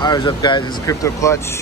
Alright, what's up guys, this is Crypto Clutch.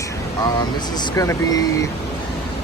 This is going to be,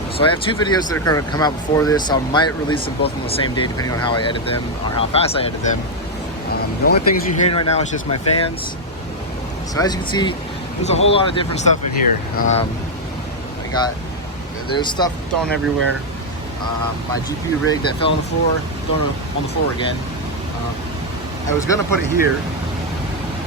so I have two videos that are going to come out before this. I might release them both on the same day depending on how I edit them or how fast I edit them. The only things you're hearing right now is just my fans. So as you can see, there's a whole lot of different stuff in here. There's stuff thrown everywhere. My GPU rig that fell on the floor, thrown on the floor again. I was going to put it here,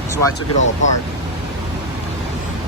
so I took it all apart.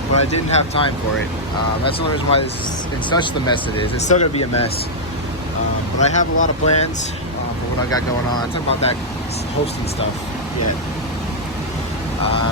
But I didn't have time for it. That's the only reason why this is in such the mess it is. It's still gonna be a mess. But I have a lot of plans for what I got going on. I'll talk about that hosting stuff yet.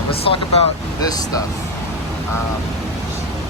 Let's talk about this stuff.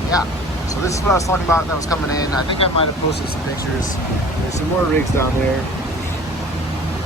Yeah, so this is what I was talking about that was coming in. I think I might have posted some pictures. There's some more rigs down there.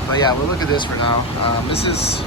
But yeah, we'll look at this for now. This is,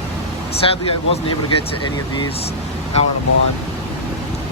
sadly I wasn't able to get to any of these now that I'm on.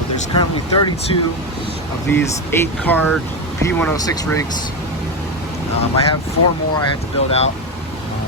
There's currently 32 of these 8-card P106 rigs. I have 4 more I have to build out.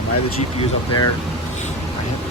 I have the GPUs up there.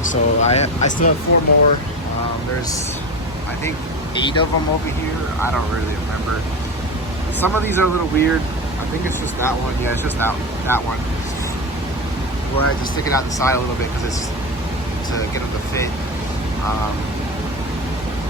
So I still have 4 more. There's, I think, 8 of them over here. I don't really remember. Some of these are a little weird. I think it's just that one. Yeah, it's just that one. Where I just stick it out the side a little bit because it's to get them to fit.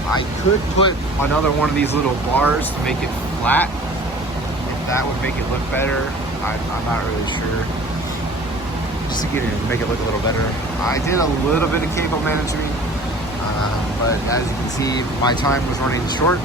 I could put another one of these little bars to make it flat, if that would make it look better. I'm not really sure. Just to get it and make it look a little better. I did a little bit of cable management, but as you can see, my time was running short.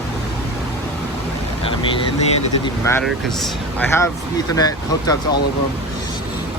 And I mean, in the end, it didn't even matter because I have Ethernet hooked up to all of them.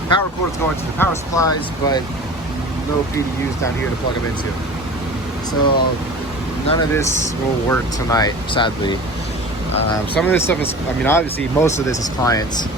Power cords going to the power supplies, but no PDUs down here to plug them into. So none of this will work tonight, sadly. Some of this stuff is, I mean, obviously most of this is clients,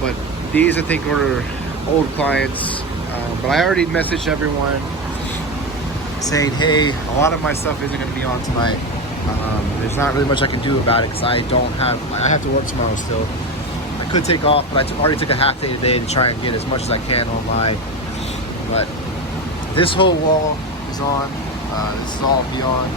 but these I think are old clients. But I already messaged everyone saying, hey, a lot of my stuff isn't going to be on tonight. There's not really much I can do about it because I have to work tomorrow still. I could take off, but I already took a half day today to try and get as much as I can online. But this whole wall is on. This is all beyond.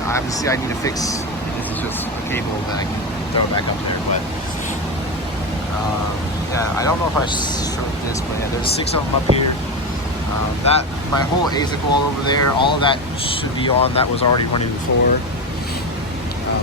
Obviously, I need to fix. This is just a cable that I can throw back up there. But yeah, I don't know if I showed this, but yeah, there's 6 of them up here. My whole ASIC wall over there, all of that should be on. That was already running before.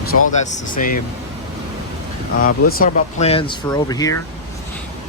So all that's the same. But let's talk about plans for over here.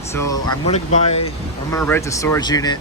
So I'm gonna rent a storage unit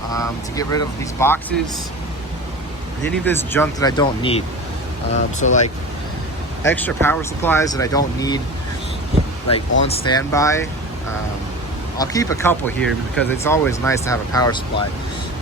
to get rid of these boxes. Any of this junk that I don't need. So like extra power supplies that I don't need, like on standby. I'll keep a couple here because it's always nice to have a power supply.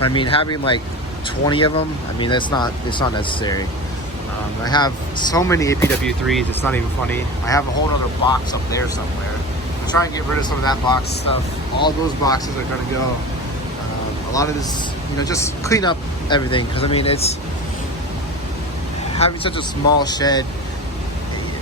I mean, having like 20 of them, I mean, it's not necessary. I have so many APW3s, it's not even funny. I have a whole other box up there somewhere. I'm trying to get rid of some of that box stuff. All those boxes are gonna go. A lot of this, you know, just clean up everything because I mean, it's having such a small shed,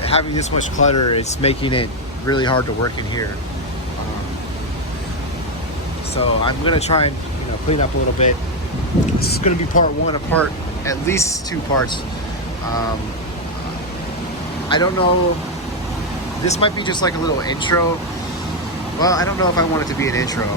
having this much clutter, it's making it really hard to work in here. So I'm gonna try and clean up a little bit. This is gonna be part 1 of at least 2 parts. I don't know. This might be just like a little intro. Well, I don't know if I want it to be an intro.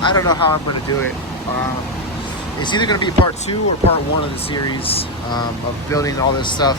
I don't know how I'm gonna do it. It's either going to be part 2 or part 1 of the series of building all this stuff,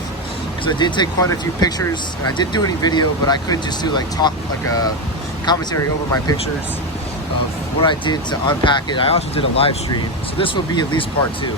because I did take quite a few pictures and I didn't do any video, but I could just do like a commentary over my pictures of what I did to unpack it. I also did a live stream, so this will be at least part 2.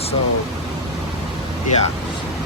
So yeah,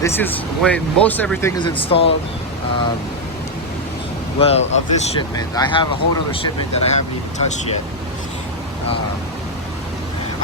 this is when most everything is installed. Well, of this shipment, I have a whole other shipment that I haven't even touched yet.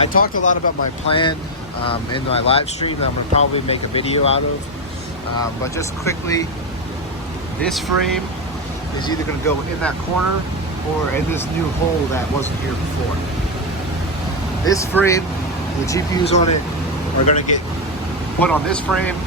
I talked a lot about my plan in my live stream that I'm going to probably make a video out of. But just quickly, this frame is either going to go in that corner or in this new hole that wasn't here before. This frame, the GPUs on it are going to get put on this frame,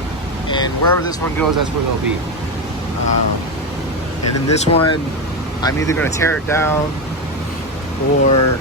and wherever this one goes, that's where they'll be. And then this one, I'm either going to tear it down or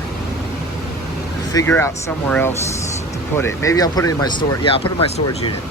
figure out somewhere else to put it. Maybe I'll put it in my storage. Yeah, I'll put it in my storage unit.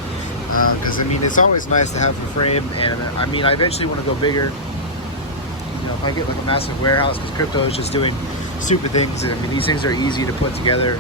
Because I mean, it's always nice to have a frame, and I mean, I eventually want to go bigger. You know, if I get like a massive warehouse, because crypto is just doing stupid things. And I mean, these things are easy to put together.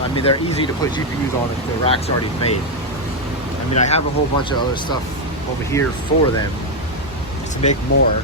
I mean, they're easy to put GPUs on if the rack's already made. I mean, I have a whole bunch of other stuff over here for them to make more.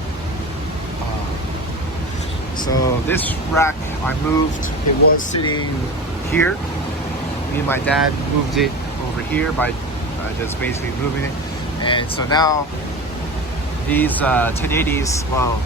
So this rack I moved. It was sitting here. Me and my dad moved it over here by just basically moving it. And so now these 1080s, well,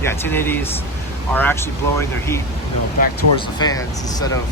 yeah, 1080s are actually blowing their heat, you know, back towards the fans instead of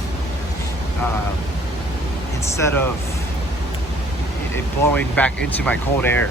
it blowing back into my cold air.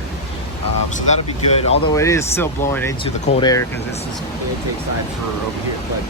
So that'll be good. Although it is still blowing into the cold air because this is it takes time for over here, but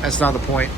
that's not the point.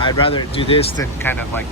I'd rather do this than kind of like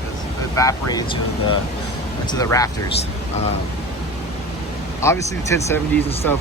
evaporate into the rafters. Obviously the 1070s and stuff,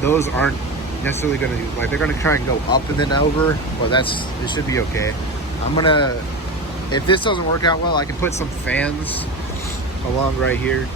those aren't necessarily going to, like, they're going to try and go up and then over, but it should be okay. I'm gonna, if this doesn't work out well, I can put some fans along right here,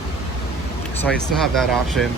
so I can still have that option.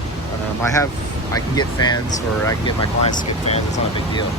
I can get fans, or I can get my clients to get fans. It's not a big deal.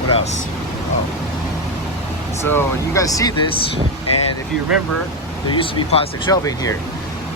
What else? Oh, so you guys see this, and if you remember, there used to be plastic shelving here.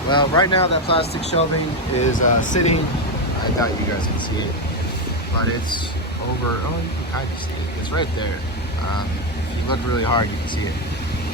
Well, right now that plastic shelving is sitting. I doubt you guys can see it, but it's over. Oh, you can kind of see it. It's right there. If you look really hard, you can see it.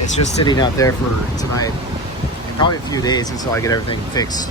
It's just sitting out there for tonight and probably a few days until I get everything fixed.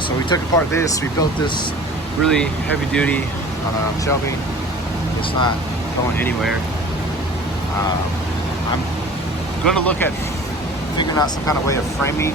So we took apart this. We built this really heavy-duty shelving. It's not going anywhere. I'm gonna look at figuring out some kind of way of framing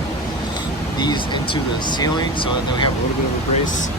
these into the ceiling so that they have a little bit of a brace.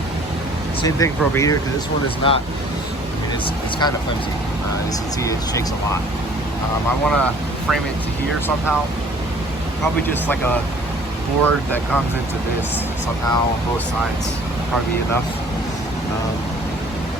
Same thing for over here, because this one is not. I mean, it's kind of flimsy. As you can see, it shakes a lot. I want to frame it to here somehow. Probably just like a board that comes into this somehow on both sides. Probably be enough.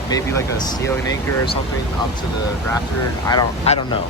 Maybe like a ceiling anchor or something up to the rafter. I don't know.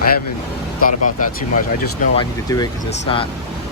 I haven't thought about that too much. I just know I need to do it because it's not.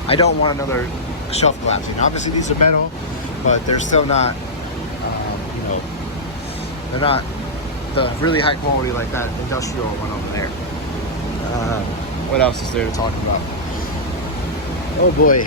I don't want another shelf collapsing. Obviously, these are metal, but they're still not. You know, they're not the really high quality like that industrial one over there. What else is there to talk about? Oh boy,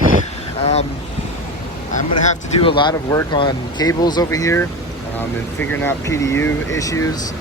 I'm gonna have to do a lot of work on cables over here and figuring out PDU issues,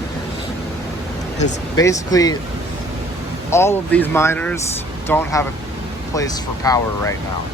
because basically all of these miners don't have a place for power right now,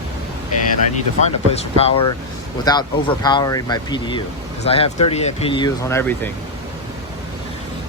and I need to find a place for power without overpowering my PDU, because I have 38 PDUs on everything.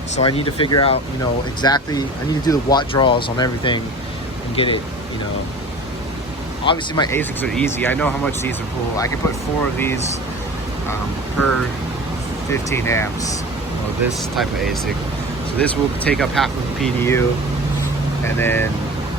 So I need to figure out, you know, exactly, I need to do the watt draws on everything and get it, you know. Obviously my ASICs are easy. I know how much these are pull. I can put 4 of these per 15 amps of this type of ASIC. So this will take up half of the PDU, and then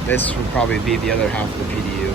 this will probably be the other half of the PDU.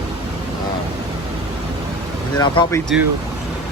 And then I'll probably do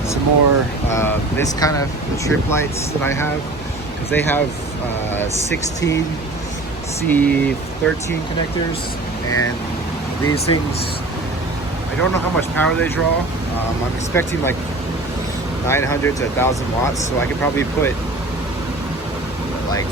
some more this kind of the trip lights that I have, because they have 16 C13 connectors, and these things, I don't know how much power they draw. I'm expecting like 900 to 1,000 watts, so I could probably put like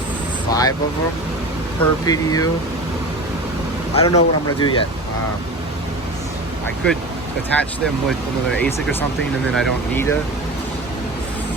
5 of them per PDU. I don't know what I'm gonna do yet. I could attach them with another ASIC or something, and then I don't need a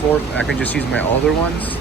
4th. I can just use my older ones.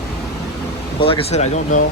But like I said, I don't know.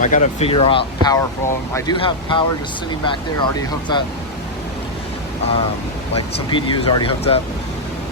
I gotta figure out power for them. I do have power just sitting back there already hooked up. Like some PDUs already hooked up.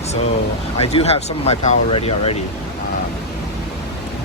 So I do have some of my power ready already.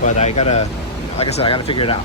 But I gotta, like I said, I gotta figure it out.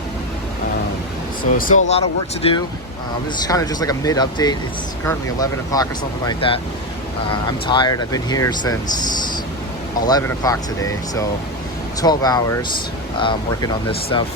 So still a lot of work to do. This is kind of just like a mid-update. It's currently 11 o'clock or something like that. I'm tired. I've been here since 11 o'clock today, so 12 hours working on this stuff.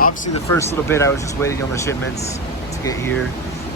Obviously the first little bit I was just waiting on the shipments to get here,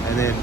and then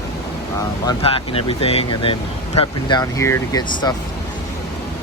unpacking everything, and then prepping down here to get stuff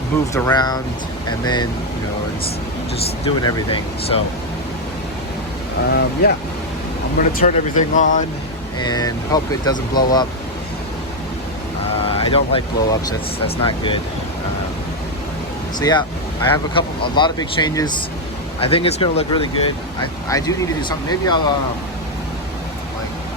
moved around, and then, you know, it's just doing everything. So Yeah, I'm gonna turn everything on and hope it doesn't blow up. I don't like blow ups. That's not good. So yeah, I have a lot of big changes. I think it's gonna look really good. I do need to do something. Maybe I'll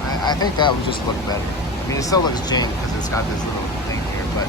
I think that would just look better. I mean, it still looks jank because it's got this little thing here, but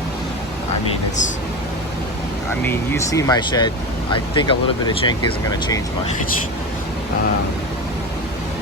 I mean, you see my shed. I think a little bit of jank isn't gonna change much.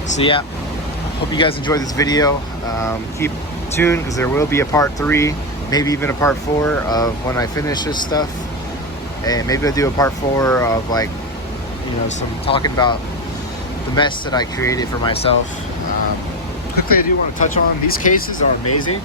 So yeah, hope you guys enjoyed this video. Keep tuned because there will be a part 3, maybe even a part 4 of when I finish this stuff. And maybe I'll do a part 4 of like, you know, some talking about the mess that I created for myself. Quickly, I do want to touch on these cases are amazing.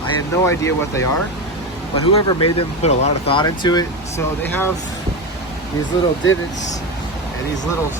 I had no idea what they are, but whoever made them put a lot of thought into it. So they have these little divots and these little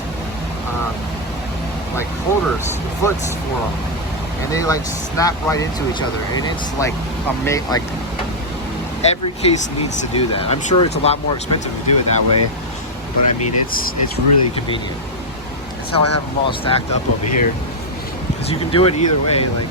like holders, the foots for them, and they like snap right into each other, and it's like like every case needs to do that. I'm sure it's a lot more expensive to do it that way, but I mean it's really convenient. That's how I have them all stacked up over here, because you can do it either way. Like,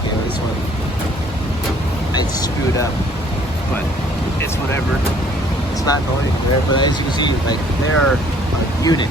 okay, this one I screwed up, but it's whatever. It's not going anywhere, but as you can see, like they're a unit.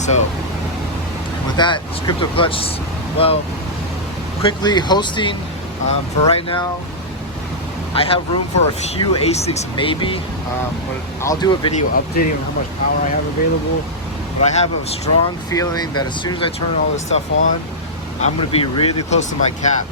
So with that, it's Crypto Clutch. Well, quickly hosting for right now. I have room for a few ASICs maybe, but I'll do a video updating on how much power I have available. But I have a strong feeling that as soon as I turn all this stuff on, I'm going to be really close to my cap,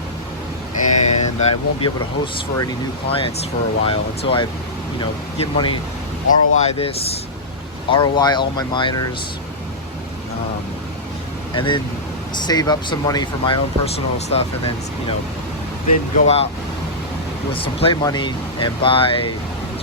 and I won't be able to host for any new clients for a while until I, you know, get money, ROI this, ROI all my miners, and then save up some money for my own personal stuff, and then, you know, then go out with some play money and buy,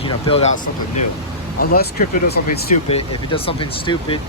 you know, build out something new. Unless crypto does something stupid. If it does something stupid,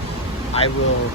I will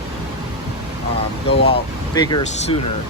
go out bigger sooner,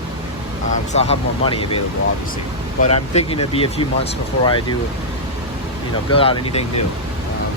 so I'll have more money available, obviously. But I'm thinking it'll be a few months before I do, you know, build out anything new.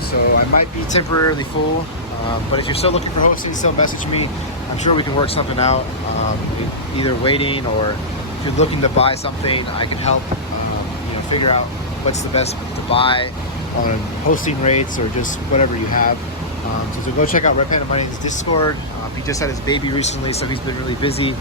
So I might be temporarily full, but if you're still looking for hosting, still message me. I'm sure we can work something out, either waiting, or if you're looking to buy something, I can help you know, figure out what's the best to buy on hosting rates or just whatever you have. So go check out Red Panda Money's Discord. He just had his baby recently, so he's been really busy.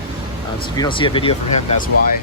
So if you don't see a video from him, that's why.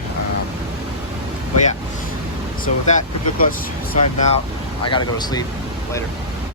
But yeah, so with that, Crypto Clutch signing out. I gotta go to sleep. Later.